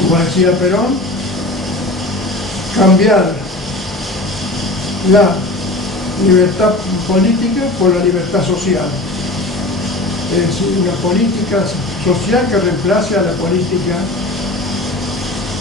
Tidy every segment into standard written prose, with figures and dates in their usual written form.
como decía Perón, cambiar la libertad política por la libertad social. Es decir, una política social que reemplace a la política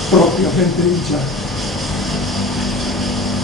propiamente dicha.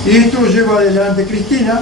Y esto lo lleva adelante Cristina,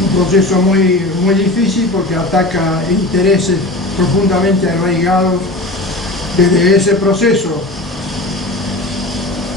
un proceso muy difícil porque ataca intereses profundamente arraigados desde ese proceso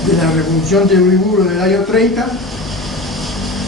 de la revolución de Uriburu del año 30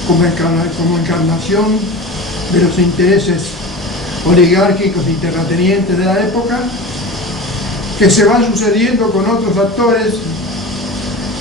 como encarnación de los intereses oligárquicos y terratenientes de la época, que se van sucediendo con otros actores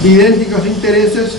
de idénticos intereses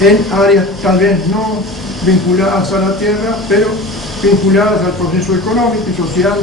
en áreas tal vez no vinculadas a la tierra, pero vinculadas al proceso económico y social,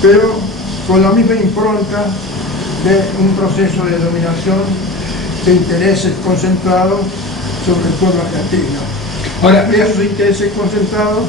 pero con la misma impronta de un proceso de dominación de intereses concentrados sobre el pueblo argentino. Ahora, esos intereses concentrados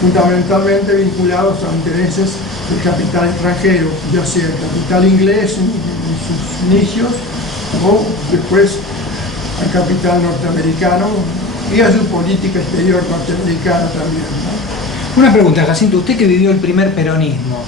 fundamentalmente vinculados a intereses del capital extranjero, ya sea el capital inglés en sus inicios o después al capital norteamericano y a su política exterior norteamericana también, ¿no? Una pregunta, Jacinto, usted que vivió el primer peronismo,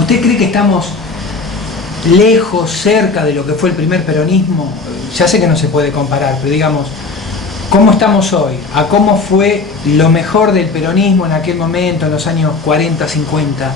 ¿usted cree que estamos lejos, cerca de lo que fue el primer peronismo? Ya sé que no se puede comparar, pero digamos, ¿cómo estamos hoy? ¿A cómo fue lo mejor del peronismo en aquel momento, en los años 40, 50?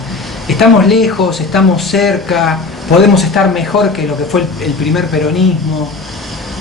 ¿Estamos lejos? ¿Estamos cerca? ¿Podemos estar mejor que lo que fue el primer peronismo?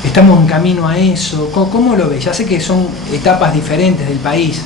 ¿Estamos en camino a eso? ¿Cómo lo ves? Ya sé que son etapas diferentes del país,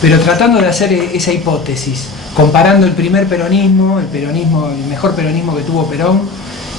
pero tratando de hacer esa hipótesis, comparando el primer peronismo, el mejor peronismo que tuvo Perón,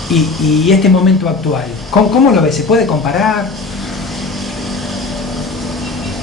y este momento actual. ¿Cómo lo ves? ¿Se puede comparar?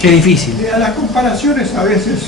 Es difícil. Las comparaciones a veces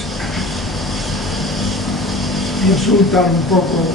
resultan un poco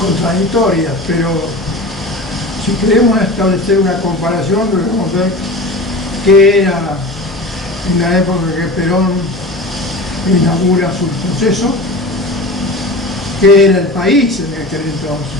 contradictorias, pero si queremos establecer una comparación, debemos ver qué era en la época que Perón inaugura su proceso, qué era el país en aquel entonces,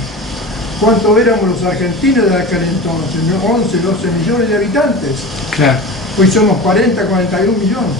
cuánto éramos los argentinos de aquel entonces, 11, 12 millones de habitantes. Claro. Hoy somos 40, 41 millones.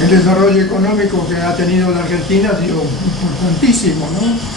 El desarrollo económico que ha tenido la Argentina ha sido importantísimo, ¿no?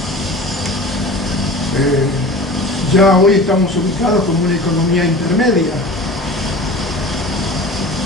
Ya hoy estamos ubicados como una economía intermedia.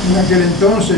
En aquel entonces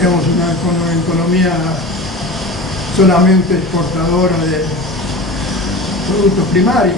éramos una economía solamente exportadora de productos primarios,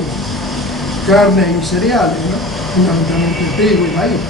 carne y cereales, ¿no? Fundamentalmente trigo y maíz.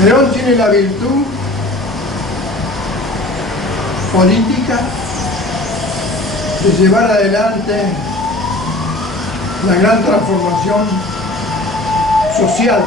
Perón tiene la virtud política de llevar adelante la gran transformación social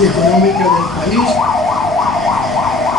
y económica del país,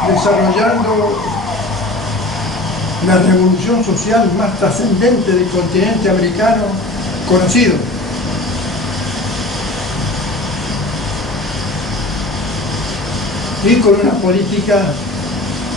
desarrollando la revolución social más trascendente del continente americano conocido. Y con una política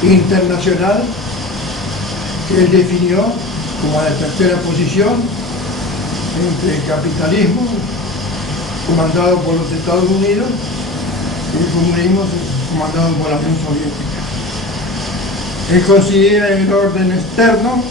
internacional que él definió como la tercera posición entre el capitalismo, comandado por los Estados Unidos, y el comunismo, comandado por la Unión Soviética. Él considera en el orden externo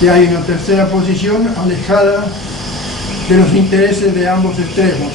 que hay una tercera posición alejada de los intereses de ambos extremos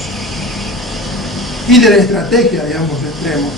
y de la estrategia de ambos extremos,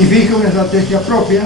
y fija una estrategia propia,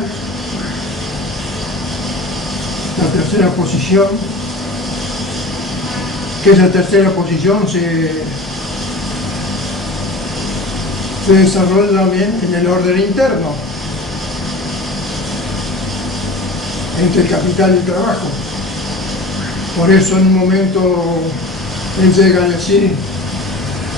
la tercera posición, que esa tercera posición se desarrolla también en el orden interno, entre el capital y el trabajo. Por eso en un momento él llega a decir: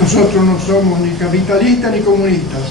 nosotros no somos ni capitalistas ni comunistas,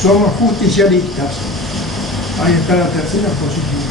somos justicialistas. Ahí está la tercera posición.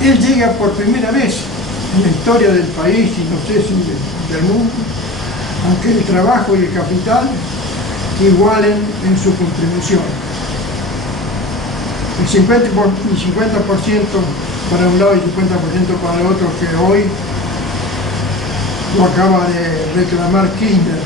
Él llega por primera vez en la historia del país, y no sé si del mundo, aunque el trabajo y el capital igualen en su contribución. El 50% para un lado y 50% para el otro, que hoy lo acaba de reclamar Kirchner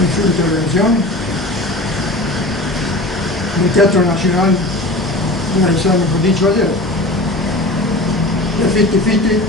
en su intervención en el Teatro Nacional, realizado, mejor dicho, ayer. De 50-50,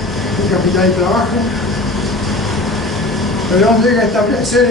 el capital y trabajo. Pero llega a establecer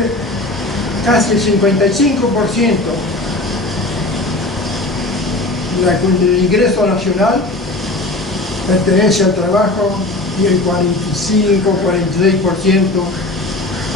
casi el 55% del ingreso nacional pertenece al trabajo y el 45-46%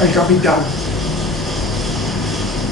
al capital.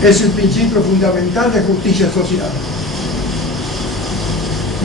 Es el principio fundamental de justicia social.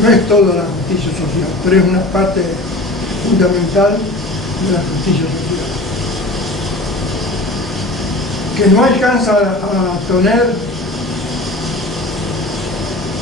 No es toda la justicia social, pero es una parte fundamental de la justicia social, que no alcanza a tener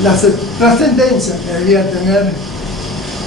la trascendencia que debía tener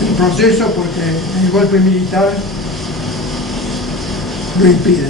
el proceso, porque el golpe militar lo impide.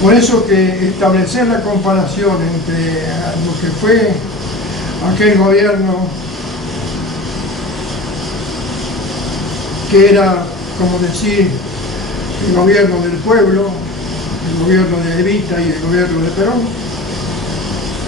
Por eso que establecer la comparación entre lo que fue aquel gobierno, que era, como decir, el gobierno del pueblo, el gobierno de Evita y el gobierno de Perón,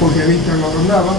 porque Evita gobernaba,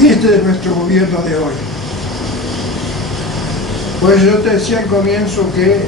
y este es nuestro gobierno de hoy. Pues yo te decía al comienzo que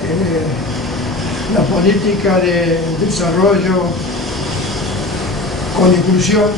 la política de desarrollo con inclusión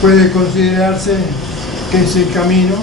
puede considerarse que es el camino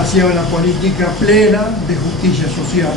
hacia una política plena de justicia social,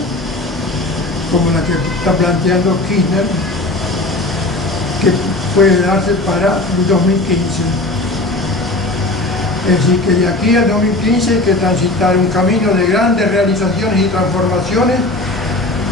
como la que está planteando Kirchner, que puede darse para el 2015. Es decir, que de aquí al 2015 hay que transitar un camino de grandes realizaciones y transformaciones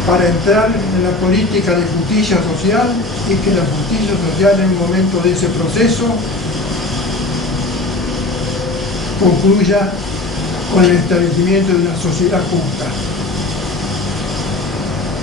para entrar en la política de justicia social, y que la justicia social, en un momento de ese proceso, concluya con el establecimiento de una sociedad justa.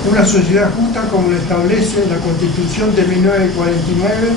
Una sociedad justa como lo establece la Constitución de 1949,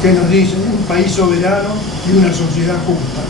que nos dice un país soberano y una sociedad justa.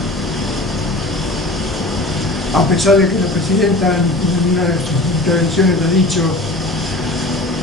A pesar de que la presidenta en una de sus intervenciones ha dicho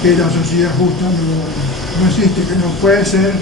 que la sociedad justa no existe, que no puede ser,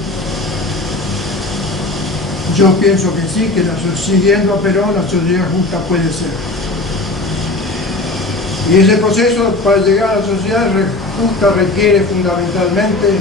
yo pienso que sí, que siguiendo a Perón, la sociedad justa puede ser. Y ese proceso para llegar a la sociedad justa requiere fundamentalmente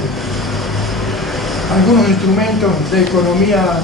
algunos instrumentos de economía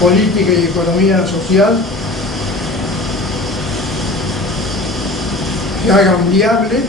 política y economía social que hagan viable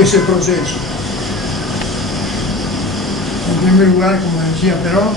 ese proceso. En primer lugar, como decía Perón,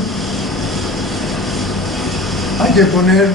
hay que poner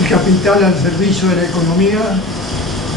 el capital al servicio de la economía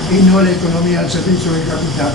y no la economía al servicio del capital.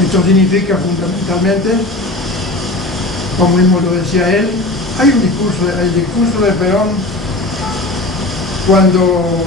Esto significa fundamentalmente, como mismo lo decía él, hay un discurso, el discurso de Perón, cuando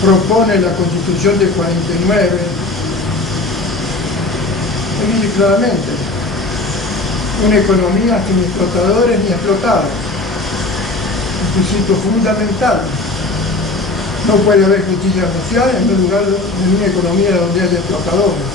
propone la Constitución del 49, él dice claramente: una economía sin explotadores ni explotados. Un principio fundamental. No puede haber justicia social en un lugar, en una economía donde haya explotadores.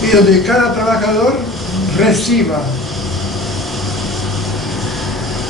Y donde cada trabajador reciba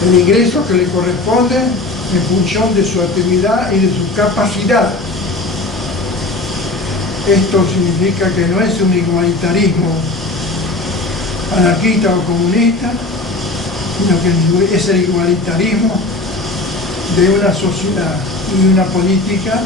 el ingreso que le corresponde en función de su actividad y de su capacidad. Esto significa que no es un igualitarismo anarquista o comunista, sino que es el igualitarismo de una sociedad y una política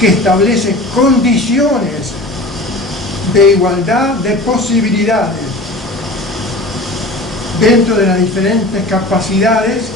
que establece condiciones de igualdad de posibilidades dentro de las diferentes capacidades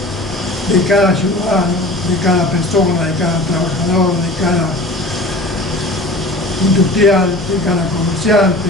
de cada ciudadano, de cada persona, de cada trabajador, de cada industrial, de cada comerciante,